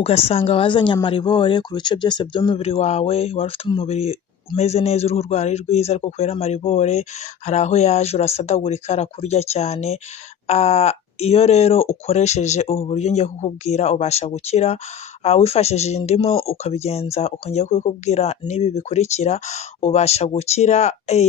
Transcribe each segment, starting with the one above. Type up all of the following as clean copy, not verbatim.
ugasanga wazanye amaribore ku bice byose by'umubiri wawe, wari ufite umubiri umeze neza, uruhu rwawe ari rwiza, ariko kubera amaribore hari aho yaje urasadagurika, arakurya cyane. Iyo rero ukoresheje ubu buryo ngiye kukubwira ubasha gukira, wifashishije indimu ukabigenza uko ngiye kubikubwira n'ibi bikurikira, ubasha gukira.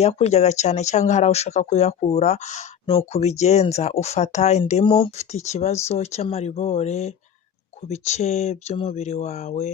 Yakuryaga cyane cyangwa hari aho ushaka kuyakura, ni uku ubigenza: ufata indimu. Ufite ikibazo cy'amaribore ku bice by'umubiri wawe,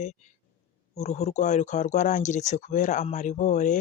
uruhu rwawe rukaba rwarangiritse kubera amaribore,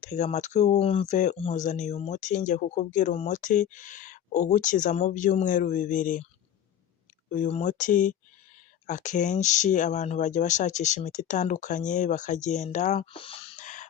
tega amatwi wumve nkuzaniye umuti. Ngiye kukubwira umuti ugukiza mu byumweru 2. Uyu muti akenshi abantu bajya bashakisha imiti itandukanye, bakagenda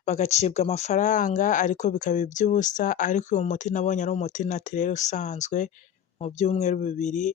bagacibwa amafaranga ariko bikaba iby'ubusa, ariko uyu muti nabonye ari umuti natirere usanzwe. Mu byumweru 2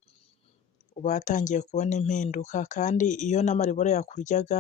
uba watangiye kubona impinduka, kandi iyo n'amaribore yakuryaga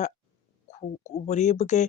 uburibwe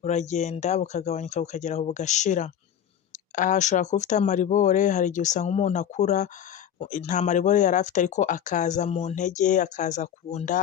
buragenda bukagabanyuka bukagera aho bugashira. Ushobora kuba ufite amaribore, hari igihe usanga umuntu akura nta maribore yari afite ariko akaza mu ntege, akaza ku nda,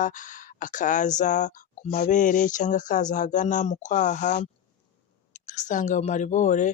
akaza ku mabere cyangwa akaza ahagana mu kwaha, ugasanga ayo maribore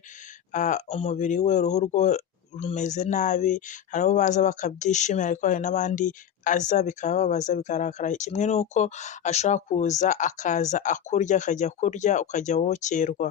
umubiri we, uruhu rwe rumeze nabi. Hari abo baza bakabyishimira ariko hari n'abandi aza bikababaza bikarakara. Kimwe n'uko ashobora kuza akaza akurya, akajya kurya ukajya wokerwa.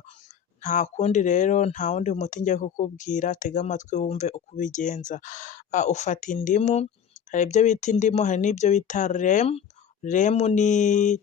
Nta kundi rero, nta wundi muti ngiye kukubwira, tega amatwi wumve uko ubigenza. Ufata indimu, hari ibyo bita indimu, hari n'ibyo bita remu. Remu ni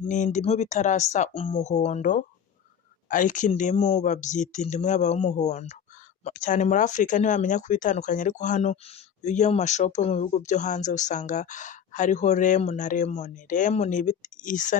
indimu bitarasa umuhondo, ariko indimu babyita indimu yabaye umuhondo. Cyane muri Afurika ntibamenya kubitandukanya, ariko hano iyo ugiye mu mashopu mu bihugu byo hanze usanga hariho remu na lemoni. Remu isa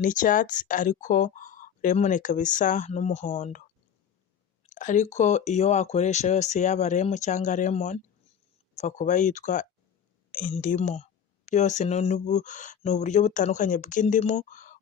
n'icyatsi, ariko lemoni ikaba isa n'umuhondo. Ariko iyo wakoresha yose, yaba remu cyangwa lemoni, ipfa kuba yitwa indimu. Byose ni uburyo butandukanye bw'indimu,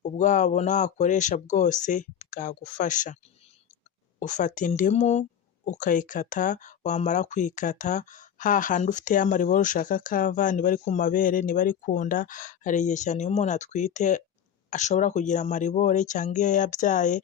ubwo wabona wakoresha bwose bwagufasha. Ufata indimu ukayikata, wamara kuyikata, hahandi ufite ya maribore ushaka kava, niba ari ku mabere, niba ari ku nda. Hari igihe cyane iyo umuntu atwite ashobora kugira amaribore, cyangwa iyo yabyaye.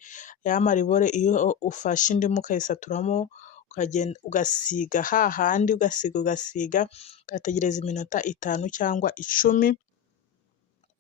Ya maribore iyo ufashe indimu ukayisaturamo, ukagenda ugasiga hahandi, ugasiga, ugategereza iminota 5 cyangwa 10,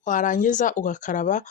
warangiza ugakaraba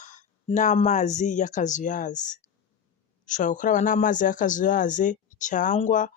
n'amazi y'akazuyazi. Ushobora gukaraba n'amazi y'akazuyazi, cyangwa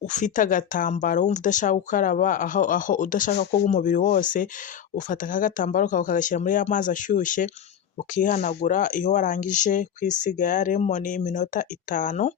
ufite agatambaro wumva udashaka gukaraba, aho udashaka koga umubiri wose, ufata agatambaro kawe ukagashyira muri ya mazi ashyushye, ukihanagura. Iyo warangije kwisiga ya lemoni iminota 5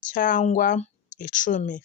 cyangwa 10.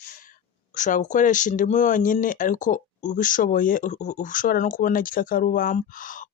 Ushobora gukoresha indimu yonyine, ariko ubishoboye ushobora no kubona igikakarubamba,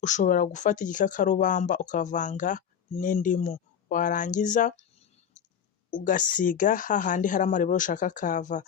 ushobora gufata igikakarubamba ukavanga n'indimu, warangiza ugasiga hahandi hari amaribore ushaka kava.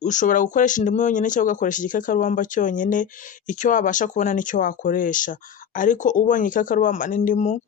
Ushobora gukoresha indimu yonyine cyangwa ugakoresha igikakarubamba cyonyine, icyo wabasha kubona nicyo wakoresha. Ariko ubonye igikakarubamba n'indimu,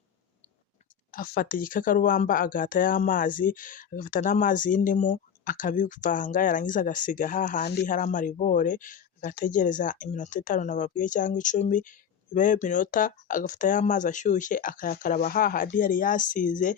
afata igikakarubamba agahata y'amazi, agafata n'amazi y'indimu akabivanga, yarangiza agasiga hahandi hari amaribore, agategereza iminota 5 nababwiye cyangwa 10, ibaye iminota, agafata y'amazi ashyushye akayakaraba hahandi yari yasize.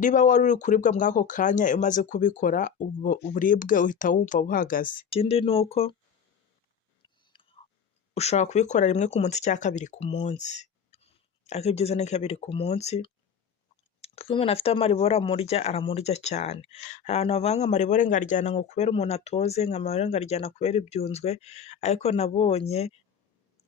Niba wari uri kuribwa muri ako kanya, iyo umaze kubikora uburibwe uhita wumva buhagaze. Ikindi ni uko ushobora kubikora 1 ku munsi cyangwa 2 ku munsi, ariko ibyiza ni 2 ku munsi, kuko iyo umuntu afite amaribore aramurya cyane. Hari abantu bavuga ngo amaribore ngaryana ngo kubera umuntu atoze, ngo amaribore ngaryana kubera ibyunzwe, ariko nabonye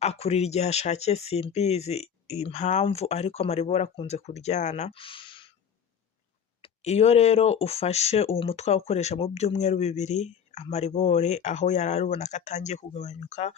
akurira igihe ashakiye, simbizi impamvu, ariko amaribore akunze kuryana. Iyo rero ufashe uwo muti ukawukoresha mu byumweru 2, amaribore aho yari ari ubona ko atangiye kugabanyuka,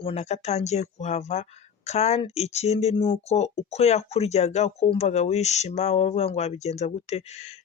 ubona ko atangiye kuhava. Kandi ikindi ni uko yakuryaga, uko wumvaga wishima, wavuga ngo wabigenza gute,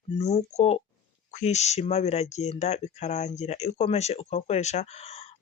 ni uko kwishima biragenda bikarangira. Iyo ukomeje ukawukoresha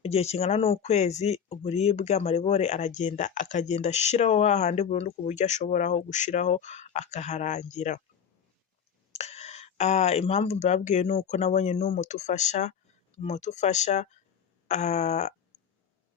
mu gihe kingana n'ukwezi, uburibwe, amaribore akagenda ashiraho hahandi burundu, ku buryo ashoboraho gushiraho akaharangira. Impamvu mbabwiye ni uko nabonye ni umuti ufasha.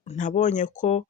Nabonye ko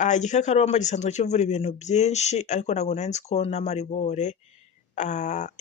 Igikakarubamba gisanzwe kivura ibintu byinshi ariko ntabwo nari nzi ko n'amaribore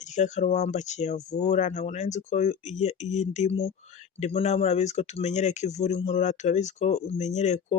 igikakarubamba kiyavura, ntabwo nari nzi ko iy'indimu, indimu nayo murabizi ko tumenyereye ko ivura inkorora, turabizi ko umenyereye ko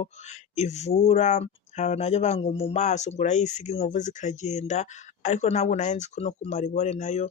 ivura, hari abantu bajya bavuga ngo mu maso ngo urayisiga inkovu zikagenda, ariko ntabwo nari nzi ko no ku maribore nayo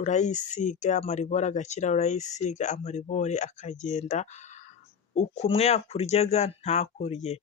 urayisiga amaribori agakira, urayisiga amaribori akagenda, kumwe yakuryaga ntakurye.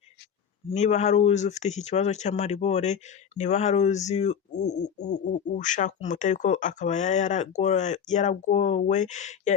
Niba hari uzi ufite iki kibazo cy'amaribore, niba hari uzi ushaka umuti ariko akaba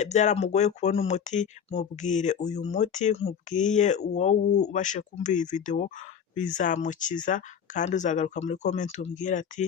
byaramugoye kubona umuti, mubwire uyu muti nkubwiye, wowe ubashe kumva iyi videwo bizamukiza, kandi uzagaruka muri komenti umbwire ati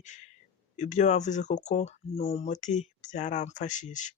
ibyo wavuze koko ni umuti byaramfashije.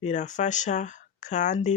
Birafasha kandi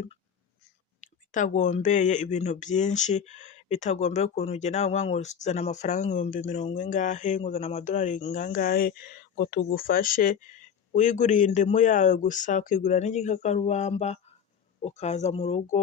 bitagombeye ibintu byinshi, bitagombeye ukuntu ugenda uvuga ngo uzana amafaranga ibihumbi 40 ngo uzana amadolari angahe ngo tugufashe, wiguriye indimu yawe gusa ukigurira n'igikakarubamba, ukaza mu rugo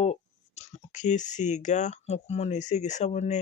ukisiga nk'uko umuntu yisiga isabune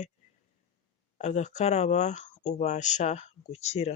agakaraba, ubasha gukira.